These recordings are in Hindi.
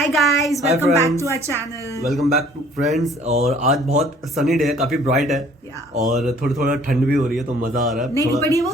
Hi guys, welcome back to our channel. Welcome back to friends. और आज बहुत सनी डे है, काफी ब्राइट है और थोड़ा ठंड भी हो रही है तो मजा आ रहा है। नहीं बट ये वो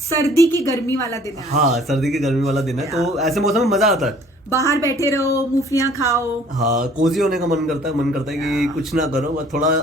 सर्दी की गर्मी वाला दिन है। हाँ, सर्दी की गर्मी वाला दिन है तो ऐसे मौसम में मजा आता है। बाहर बैठे रहो, मूंगफलियां खाओ। हाँ, कोजी होने का मन करता है कि कुछ ना करो बस थोड़ा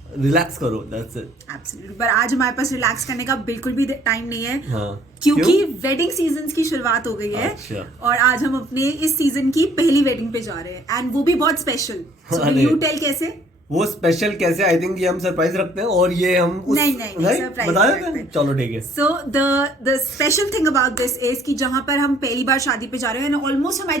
रिलैक्स करो, दैट्स इट। एब्सोल्युटली, पर आज हमारे पास रिलैक्स करने का बिल्कुल भी टाइम नहीं है। हाँ, क्योंकि वेडिंग सीजन की शुरुआत हो गई है। अच्छा। और आज हम अपने इस सीजन की पहली वेडिंग पे जा रहे हैं एंड वो भी बहुत स्पेशल। सो यू टेल कैसे वो स्पेशल कैसे? आई थिंक ये हम सरप्राइज रखते हैं और ये हम नहीं सरप्राइज बता देते हैं। चलो ठीक है। So the special thing about this is कि जहां पर हम पहली बार शादी पे जा रहे हैं, ऑलमोस्ट हम I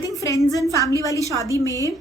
think friends and family वाली शादी में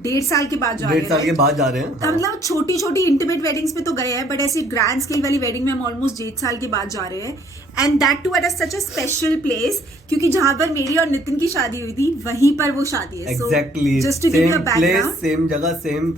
1.5 साल के बाद जा रहे हैं। 1.5 साल के बाद जा रहे हैं। तो मतलब छोटी छोटी इंटीमेट वेडिंग्स पे तो गए हैं, बट ऐसी ग्रैंड स्केल वाली वेडिंग में हम ऑलमोस्ट 1.5 साल के बाद जा रहे हैं। And that too at such a special place, क्योंकि जहां पर मेरी और नितिन की शादी हुई थी वहीं पर वो शादी है। Exactly, just to give you a background, same जगह सेम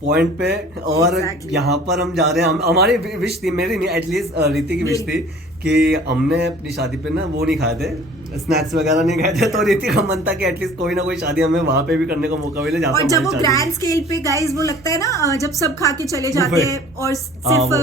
पॉइंट पे। और यहाँ पर हम जा रहे हैं। हमारी विश थी, मेरी नहीं, एटलीस्ट रीति की विश थी कि हमने अपनी शादी पे ना वो नहीं खाए थे, स्नैक्स वगैरह नहीं खाए थे। तो रीति का मन था कि एटलीस्ट कोई ना कोई शादी हमें वहां पे भी करने का मौका मिले। और जब वो ग्रैंड स्केल पे गाइस वो लगता है ना, जब सब खा के चले जाते हैं और सिर्फ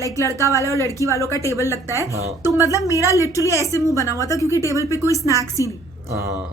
लाइक लड़का वाला और लड़की वालों का टेबल लगता है। तो मतलब मेरा लिटरली ऐसे मुंह बना हुआ था क्योंकि टेबल पे कोई स्नैक्स ही नहीं,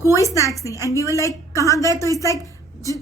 कोई स्नैक्स नहीं। एंड वी वर लाइक कहाँ गए, तो इट्स लाइक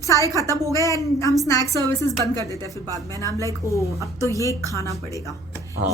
सारे खत्म हो गए एंड हम स्नैक्स सर्विसेज बंद कर देते हैं फिर बाद में। आई एम लाइक ओ अब तो ये खाना पड़ेगा।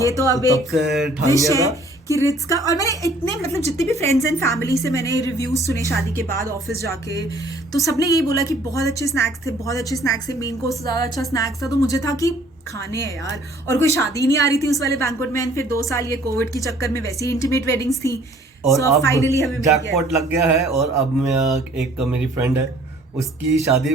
ये तो अब एक डिश है कि रिट्स का। और मैंने इतने मतलब जितने भी फ्रेंड्स एंड फैमिली से मैंने रिव्यूज सुने शादी के बाद ऑफिस जाके, तो सबने यही बोला कि बहुत अच्छे स्नैक्स थे, बहुत अच्छे स्नैक्स थे, मेन कोर्स ज्यादा अच्छा स्नैक्स था। तो मुझे था कि खाने हैं यार, और कोई शादी नहीं आ रही थी उस वाले बैंक्वेट में। एंड फिर 2 साल ये कोविड के चक्कर में वैसी इंटीमेट वेडिंग्स थी। और अब फाइनली हमें जैकपॉट लग गया है। और अब एक मेरी फ्रेंड है, उसकी शादी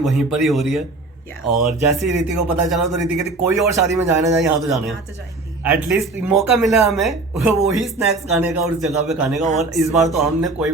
वहीं पर ही हो रही है। और जैसे ही रीति को पता चला तो रीति कहती कोई और शादी में जाए ना जाए, यहाँ तो जाने हैं। एटलीस्ट मौका मिला हमें वही स्नैक्स खाने का और उस जगह पे खाने का। और इस बार तो हमने कोई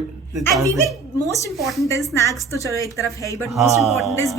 मोस्ट इम्पोर्टेंट इज स्नैक्स तो चलो एक तरफ है ही, but most important is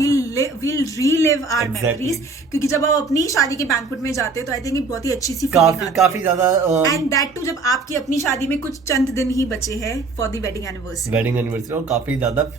we'll relive our memories. क्योंकि जब आप अपनी शादी के बैंक्वेट में जाते हैं तो आई थिंक एक बहुत ही अच्छी सी काफी ज्यादा। एंड दैट टू जब आपकी अपनी शादी में कुछ चंद दिन ही बचे हैं फॉर द वेडिंग एनिवर्सरी। और काफी ज्यादा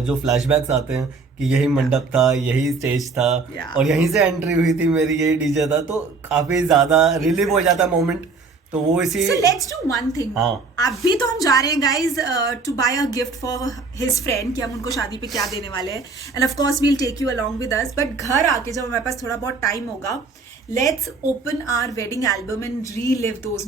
जो फ्लैशबैक्स आते हैं कि यही मंडप था, यही स्टेज था और यहीं से एंट्री हुई थी मेरी, यही डीजे था। तो काफी ज्यादा रिलीव हो जाता है मोमेंट। तो वो इसी So let's do one thing. अभी तो हम जा रहे हैं guys to buy a gift for his friend, कि हम उनको शादी पे क्या देने वाले हैं। And of course we'll take you along with us. But घर आके जब हमारे पास थोड़ा बहुत टाइम होगा, let's open our wedding album and relive those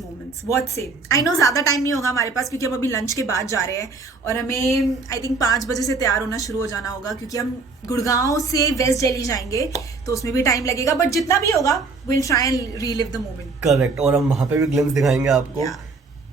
moments. What say? I no ज्यादा टाइम नहीं होगा हमारे पास क्योंकि हम अभी लंच के बाद जा रहे हैं और हमें आई थिंक 5 बजे से तैयार होना शुरू हो जाना होगा, क्योंकि हम गुड़गांव से वेस्ट दिल्ली जाएंगे तो उसमें भी टाइम लगेगा। बट जितना भी होगा will try and relive the moment. Correct. और हम वहाँ पे भी ग्लिम्स दिखाएंगे आपको।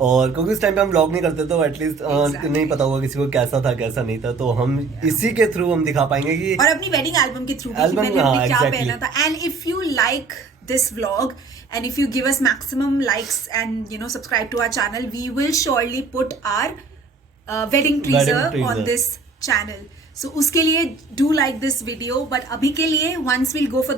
और क्योंकि उस टाइम पे हम व्लॉग नहीं करते तो एटलीस्ट नहीं पता होगा किसी को कैसा था कैसा नहीं था। तो हम इसी के थ्रू हम दिखा पाएंगे कि, और अपनी वेडिंग एल्बम के थ्रू मैंने क्या पहना था। And if you like this vlog and if you give us maximum likes and subscribe to our channel, we will surely put our wedding teaser on this channel. So उसके लिए do like this video, but अभी के लिए once we'll go for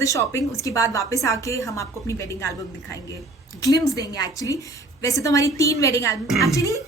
the shopping, उसके बाद वापस आके हम आपको अपनी wedding album दिखाएंगे, glimpse देंगे actually। वैसे तो हमारी 3 wedding album, actually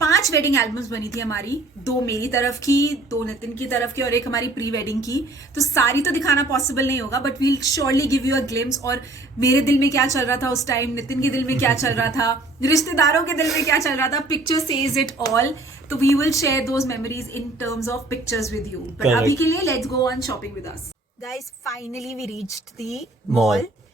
5 wedding albums बनी थी हमारी, 2 मेरी तरफ की, 2 नितिन की तरफ की और एक हमारी प्री वेडिंग की। तो सारी तो दिखाना पॉसिबल नहीं होगा, but we'll surely give you a glimpse. और मेरे दिल में क्या चल रहा था उस टाइम, नितिन के दिल में क्या चल रहा था, रिश्तेदारों के दिल में क्या चल रहा था, पिक्चर सेज इट ऑल। तो we will share those memories in terms of pictures with you. But अभी के लिए let's go on shopping with us. Guys, finally we reached the mall.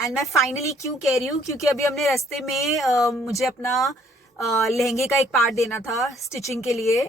And मैं फाइनली क्यों कह रही हूँ, क्योंकि अभी हमने रास्ते में मुझे अपना लहंगे का एक पार्ट देना था स्टिचिंग के लिए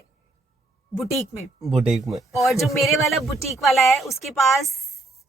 बुटीक में। और जो मेरे वाला बुटीक वाला है उसके पास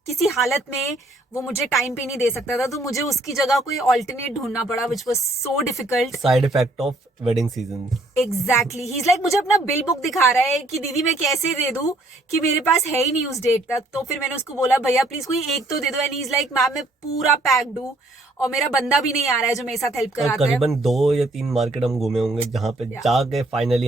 किसी हालत में वो मुझे टाइम पे नहीं दे सकता था, तो मुझे उसकी जगह कोई ऑल्टरनेट ढूंढना पड़ा, which was so difficult. Side effect of wedding season. Exactly, he is like मुझे अपना बिल बुक दिखा रहा है कि दीदी मैं कैसे दे दूं कि मेरे पास है ही नहीं उस डेट तक। तो फिर मैंने उसको बोला भैया प्लीज कोई एक तो दे दो। And he is like ma'am मैं पूरा पैक्ड हूं और मेरा बंदा भी नहीं आ रहा है जो मेरे साथ हेल्प कराता है। करीबन 2 या 3 मार्केट हम घूमे होंगे जहाँ पे जाके फाइनली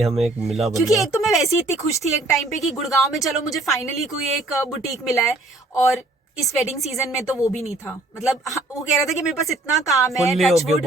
हमें एक मिला बंदा। क्योंकि एक तो मैं वैसे ही इतनी खुश थी एक टाइम पे कि गुड़गांव में चलो मुझे फाइनली कोई एक बुटीक मिला है, और इस वेडिंग सीजन में तो वो भी नहीं था। मतलब वो कह रहा था कि मेरे पास इतना काम है, टचवुड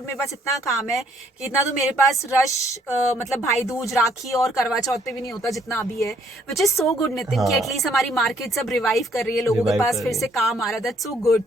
मेरे पास इतना काम है कि इतना तो मेरे पास रश मतलब भाई दूज, राखी और करवा चौथ पे भी नहीं होता जितना अभी है, which is so good Nitin, कि एटलीस्ट हमारी मार्केट सब रिवाइव कर रही है, लोगों के पास फिर से काम आ रहा है, दैट्स सो गुड।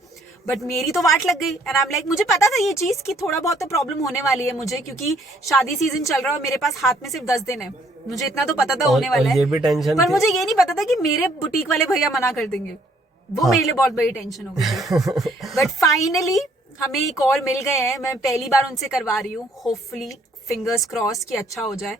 बट मेरी तो वाट लग गई एंड आई एम लाइक, मुझे पता था ये चीज कि थोड़ा बहुत तो प्रॉब्लम होने वाली है मुझे, क्योंकि शादी सीजन चल रहा है और मेरे पास हाथ में सिर्फ 10 दिन है, मुझे इतना तो पता था होने वाला है, पर मुझे ये नहीं पता था कि मेरे बुटीक वाले भैया मना कर देंगे, वो मेरे लिए बहुत बड़ी टेंशन हो गई। बट फाइनली हमें एक और मिल गए हैं, मैं पहली बार उनसे करवा रही हूँ, होपफुली फिंगर्स क्रॉस कि अच्छा हो जाए।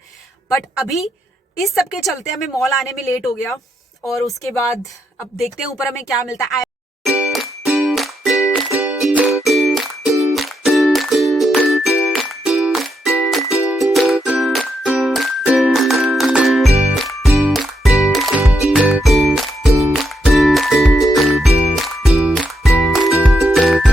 बट अभी इस सब के चलते हमें मॉल आने में लेट हो गया, और उसके बाद अब देखते हैं ऊपर हमें क्या मिलता है।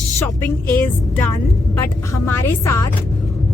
शॉपिंग इज डन, बट हमारे साथ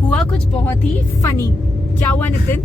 हुआ कुछ बहुत ही फनी। क्या हुआ नितिन?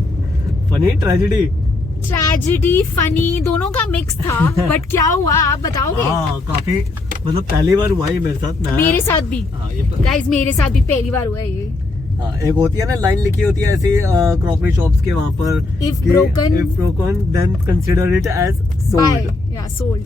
फनी ट्रेजेडी फनी दोनों का मिक्स था। बट क्या हुआ आप बताओगे? काफी मतलब पहली बार हुआ है मेरे साथ। मेरे साथ भी गाइस, मेरे साथ भी पहली बार हुआ है ये। एक होती है ना लाइन लिखी होती है ऐसी क्रॉकरी शॉप्स के वहाँ पर, if broken then consider it as sold.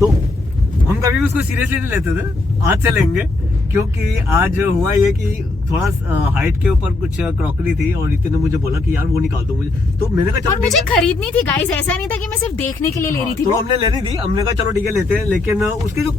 तो हम कभी भी उसको सीरियसली नहीं लेते थे, आज से लेंगे, क्योंकि आज हुआ ये कि थोड़ा हाइट के ऊपर कुछ क्रॉकरी थी और नितिन ने मुझे बोला कि यार वो निकाल दो मुझे, तो मैंने कहा चलो। और मुझे खरीदनी थी गाइस, ऐसा नहीं था कि मैं सिर्फ देखने के लिए ले रही थी। तो हमने लेनी थी, हमने कहा चलो ठीक है लेते हैं, लेकिन उसके जो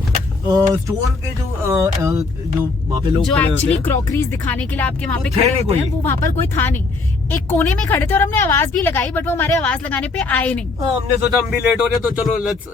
स्टोर के जो वहाँ पे लोग जो एक्चुअली क्रॉकरीज दिखाने के लिए आपके वहाँ पे खड़े होते हैं, वो वहाँ पर कोई था नहीं। एक कोने में खड़े थे और हमने आवाज भी लगाई, बट वो हमारे आवाज लगाने पे आए नहीं। हमने सोचा हम भी लेट हो रहे तो चलो लेट्स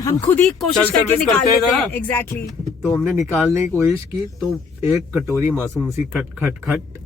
हम खुद ही कोशिश करके निकाल लेते हैं। एग्जैक्टली। तो हमने निकालने की कोशिश की तो एक कटोरी मासूम सी खट खट खट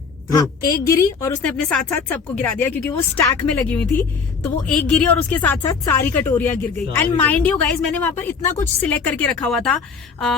एक गिरी और उसने अपने साथ साथ सबको गिरा दिया, क्योंकि वो स्टैक में लगी हुई थी, तो वो एक गिरी और उसके साथ साथ सारी कटोरियां गिर गई। एंड माइंड यू गाइज, मैंने वहां पर इतना कुछ सिलेक्ट करके रखा हुआ था।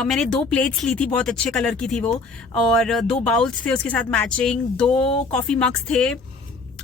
मैंने 2 प्लेट्स ली थी, बहुत अच्छे कलर की थी वो, और 2 बाउल्स थे उसके साथ मैचिंग, 2 कॉफी मग्स थे,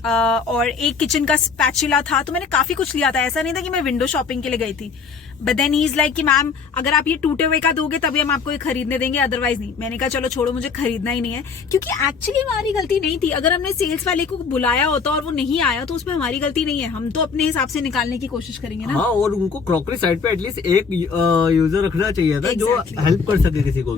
और एक किचन का स्पैचुला था। तो मैंने काफी कुछ लिया था, ऐसा नहीं था कि मैं विंडो शॉपिंग के लिए गई थी। But then he is like कि मैम अगर आप ये टूटे हुए का दोगे तभी हम आपको ये खरीदने देंगे, अदरवाइज नहीं। मैंने कहा चलो छोड़ो, मुझे खरीदना ही नहीं है, क्योंकि एक्चुअली हमारी गलती नहीं थी। अगर हमने सेल्स वाले को बुलाया होता और वो नहीं आया तो उसमें हमारी गलती नहीं है, हम तो अपने हिसाब से निकालने की कोशिश करेंगे ना। और उनको क्रॉकरी साइड पे एटलीस्ट एक यूजर रखना चाहिए था जो हेल्प कर सके किसी को।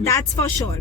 That's for sure.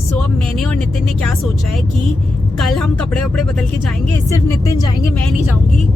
सो अब मैंने और नितिन ने क्या सोचा है कि कल हम कपड़े वपड़े बदल के जाएंगे, सिर्फ नितिन जाएंगे, मैं नहीं जाऊंगी,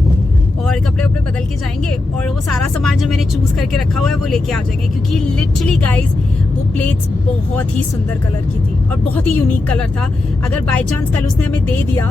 और कपड़े वपड़े बदल के जाएंगे और वो सारा सामान जो मैंने चूज करके रखा हुआ है वो लेके आ जाएंगे। क्योंकि लिटरली गाइज वो प्लेट्स बहुत ही सुंदर कलर की थी और बहुत ही यूनिक कलर था। अगर बाय चांस कल उसने हमें दे दिया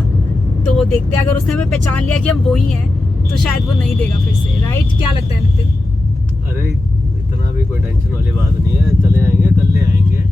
तो देखते, अगर उसने हमें पहचान लिया कि हम वो ही हैं तो शायद वो नहीं देगा फिर से। राइट? क्या लगता है नितिन? अरे इतना भी कोई टेंशन वाली बात नहीं है, चले आएंगे, कल ले आएंगे,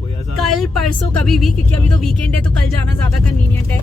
कोई ऐसा कल परसों कभी भी, क्योंकि अभी तो वीकेंड है तो कल जाना ज्यादा कन्वीनियंट है।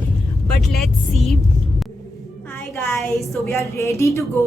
But let's see. Hi guys, so we are ready to go.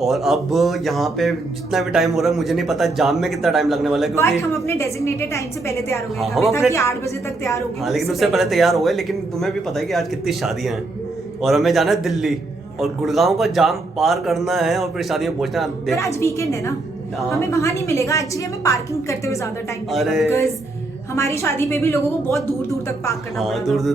और अब यहाँ पे जितना भी टाइम हो रहा है मुझे नहीं पता जाम में कितना टाइम लगने वाला है, क्योंकि बट हम अपने डेजिग्नेटेड टाइम से पहले तैयार हो गए। हम अपने 8 बजे तक तैयार हो गए। हाँ, लेकिन उससे पहले तैयार हो गए। लेकिन तुम्हें भी पता है कि आज कितनी शादियां हैं और हमें जाना है दिल्ली, और गुड़गांव का जाम पार करना है और फिर शादियों पहुंचना है। पर आज वीकेंड है ना, हमें वहां नहीं मिलेगा। एक्चुअली हमें पार्किंग करते हुए ज्यादा टाइम मिलेगा, बिकॉज़ हमारी शादी पे भी लोगों को बहुत दूर दूर तक पार्क करना पड़ा। दूर दूर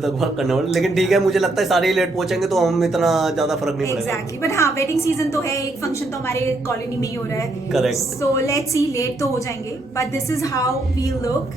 तक पार्क करना पड़ा, लेकिन ठीक है, मुझे लगता है सारे लेट पहुंचेंगे तो हम इतना ज्यादा फर्क नहीं पड़ेगा। एग्जैक्टली। बट हाँ, वेडिंग सीजन तो है, एक फंक्शन तो हमारे कॉलोनी में ही हो रहा है। Correct. So let's see, late तो हो जाएंगे, but this is how we look.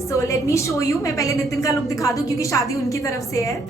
So let me show you. मैं पहले नितिन का लुक दिखा दूं क्योंकि शादी उनकी तरफ से है।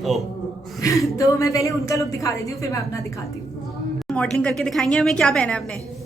तो मैं पहले उनका लुक दिखा देती हूँ, फिर मैं अपना दिखाती हूँ। मॉडलिंग करके दिखाएंगे हमें क्या पहना है आपने।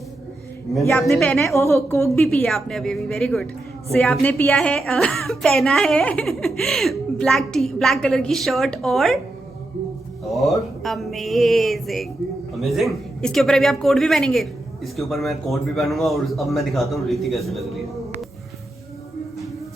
ये आपने पहना है, ओहो कोक भी पिया आपने अभी अभी, वेरी गुड। सो ये आपने पिया है पहना है ब्लैक कलर की शर्ट और अमेजिंग। इसके ऊपर अभी आप कोट भी पहनेंगे? इसके ऊपर मैं कोट भी पहनूंगा और अब मैं दिखाता हूँ रीति कैसे लग रही है।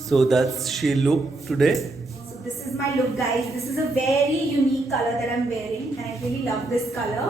So that's she look today. So this is my look, guys. This is a very unique color that I'm wearing, and I really love this color.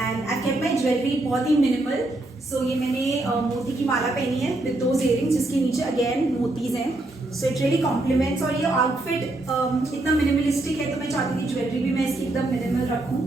And I've kept my jewelry बहुत ही minimal. So ये मैंने मोती की माला पहनी है with those earrings, जिसके नीचे again मोतीज हैं. So it really complements. और ये outfit इतना minimalistic है, तो मैं चाहती थी ज्वेलरी भी मैं इसकी एकदम minimal रखूं.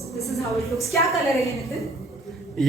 So this is how it looks. क्या कलर है ये नितिन?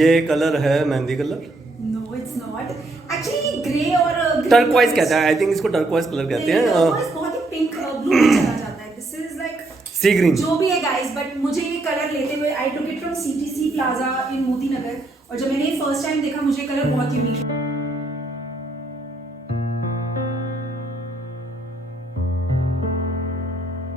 ये कलर है mehndi colour. No, it's not. Actually grey और टर्कवाइज कहते हैं, आई थिंक इसको टर्कवाइज कलर कहते हैं। बहुत ही पिंक ब्लू में चला जाता है। This is like sea green जो भी है गाइस, बट मुझे ये कलर लेते हुए I took it from CTC plaza in Moti Nagar, और जब मैंने फर्स्ट टाइम देखा मुझे कलर बहुत यूनिक लगा।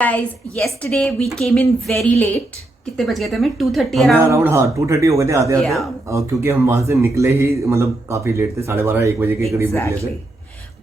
Guys, yesterday we came in very late. कितने बज गए थे हमें? 2:30 अराउंड। हाँ 2:30 हो गए थे आते आते, क्योंकि हम वहां से निकले ही मतलब काफी लेट थे, 12:30 1 बजे के करीब निकले थे।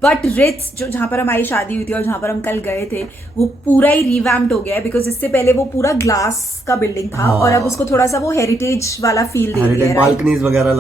बट रिट्स जो जहाँ पर हमारी शादी हुई थी और जहाँ पर हम कल गए थे, वो पूरा ही रिवैम्प्ड हो गया है, बिकॉज इससे पहले वो पूरा ग्लास का बिल्डिंग था। हाँ। और अब उसको थोड़ा सा वो हेरिटेज वाला फील दे दिया है, बालकनीज वगैरह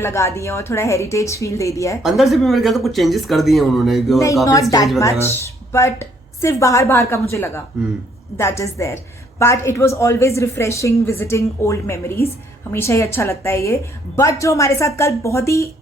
लगा दी है और थोड़ा हेरिटेज फील दे दिया है। अंदर से भी मेरे ख्याल से कुछ चेंजेस कर दिए उन्होंने, नॉट दैट मच, बट सिर्फ बाहर का मुझे लगा, that is there. But it was always refreshing visiting old memories, हमेशा ही अच्छा लगता है ये। बट जो हमारे साथ कल बहुत ही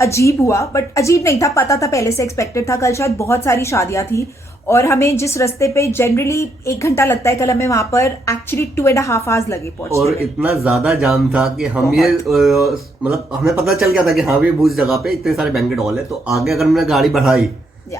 अजीब हुआ, बट अजीब नहीं था, पता था, पहले से एक्सपेक्टेड था। कल शायद बहुत सारी शादियां थी और हमें जिस रास्ते पे जनरली 1 घंटा लगता है, कल हमें वहां पर एक्चुअली 2.5 आवर्स लगे पहुंचने और इतना ज्यादा जाम था कि हम ये मतलब हमें पता चल गया था कि हाँ भी उस जगह पे इतने सारे बैंकेट हॉल है, तो आगे अगर हमने गाड़ी बढ़ाई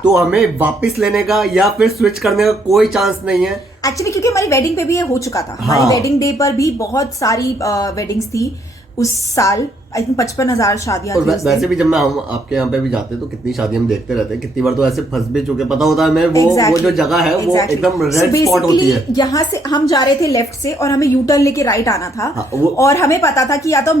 तो हमें वापस लेने का या फिर स्विच करने का कोई चांस नहीं है एक्चुअली, क्योंकि हमारी वेडिंग पे भी ये हो चुका था। हाँ। हमारी वेडिंग डे पर भी बहुत सारी वेडिंग्स थी उस साल, आई थिंक 55,000 शादियां थी। वैसे भी जब मैं हम आपके यहाँ पे भी जाते हैं तो कितनी शादी हम देखते रहते हैं, कितनी बार तो ऐसे फंस भी चुके, पता होता है हमें वो जो जगह है वो एकदम रेड स्पॉट होती है। यहाँ से हम जा रहे थे लेफ्ट से और हमें यू टर्न लेके राइट आना था। हाँ, और हमें पता था कि या तो हम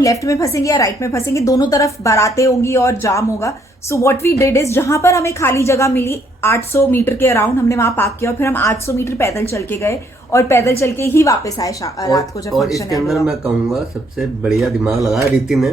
लेफ्ट में फंसेंगे या राइट में फंसेंगे, दोनों तरफ बारातें होंगी और जाम होगा। So what we did is, जहां पर हमें खाली जगह मिली 800 मीटर के अराउंड, हमने वहां पार्क किया और फिर हम 800 मीटर पैदल चल के गए और पैदल चल के ही वापस आए रात को जब और इसके अंदर मैं कहूंगा सबसे बढ़िया दिमाग लगाया रीति ने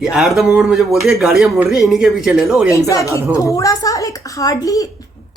कि एट द मोमेंट मुझे बोल दिया गाड़ियां मुड़ रही है, इन्हीं के पीछे ले लो और यहीं पे लगा दो। थोड़ा सा लाइक हार्डली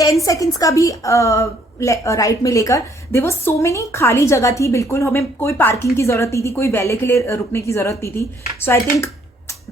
10 सेकंड्स का भी राइट में लेकर देयर वाज सो मेनी खाली जगह थी, बिल्कुल हमें कोई पार्किंग की जरूरत नहीं थी, कोई वैले के लिए रुकने की जरूरत नहीं थी। सो आई थिंक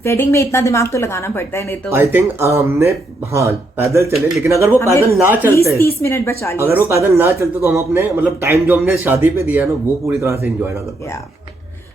वेडिंग में इतना दिमाग तो लगाना पड़ता है, नहीं तो आई थिंक हमने हाँ पैदल चले, लेकिन अगर वो पैदल ना चलते 30 मिनट बचा लिए, अगर वो पैदल ना चलते तो हम अपने मतलब टाइम जो हमने शादी पे दिया ना वो पूरी तरह से एंजॉय ना कर पाते।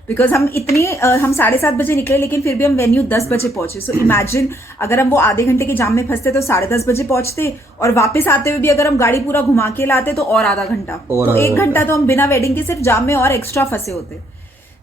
बिकॉज हम 7:30 बजे निकले, लेकिन फिर भी हम वेन्यू 10 बजे पहुंचे। सो इमेजिन अगर हम वो आधे घंटे के जाम में फंसते तो 10:30 बजे पहुंचते, और वापस आते हुए भी अगर हम गाड़ी पूरा घुमा के लाते तो और आधा घंटा, तो 1 घंटा तो हम बिना वेडिंग के सिर्फ जाम में और एक्स्ट्रा फंसे होते।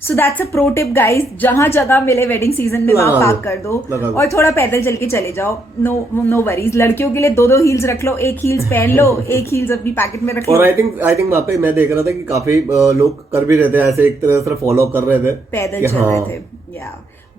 So that's a pro tip guys, जहां जगह मिले वेडिंग सीजन में वहां पार्क कर दो और थोड़ा पैदल चल के चले जाओ. No worries. लड़कियों के लिए 2 हील्स रख लो, एक हील्स पहन लो, एक हील्स अपनी पैकेट में रख लो. और आई थिंक वहाँ पे मैं देख रहा था कि काफी लोग कर भी रहे थे ऐसे, एक तरह से फॉलो कर रहे थे, पैदल चल रहे थे. Yeah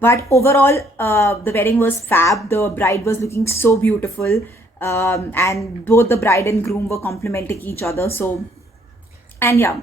but overall the wedding was fab. The bride was looking so beautiful and both the bride and groom were complimenting each other. So and yeah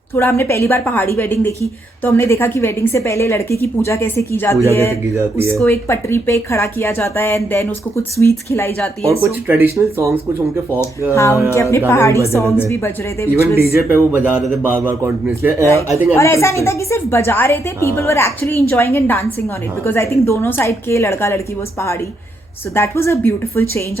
थोड़ा हमने पहली बार पहाड़ी वेडिंग देखी तो हमने देखा कि वेडिंग से पहले लड़के की पूजा कैसे की जाती है. उसको एक पटरी पे खड़ा किया जाता है एंड देन उसको कुछ स्वीट्स खिलाई जाती है. और कुछ ट्रेडिशनल सॉन्ग्स, कुछ उनके फोक, हाँ, उनके अपने पहाड़ी सॉन्ग्स भी बज रहे थे. इवन डीजे पे वो बजा रहे थे बार-बार कंटीन्यूअसली. आई थिंक और ऐसा नहीं था कि सिर्फ बजा रहे थे, people were actually enjoying and dancing on it because I think दोनों साइड के लड़का लड़की वाज पहाड़ी. So that was a beautiful change.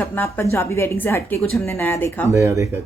अपना पंजाबी वेडिंग से हटके कुछ हमने नया देखा.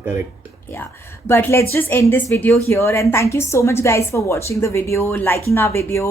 Correct. Yeah, but let's just end this video here and thank you so much guys for watching the video, liking our video.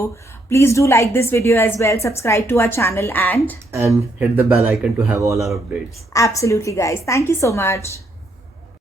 Please do like this video as well, subscribe to our channel and hit the bell icon to have all our updates. Absolutely guys, thank you so much.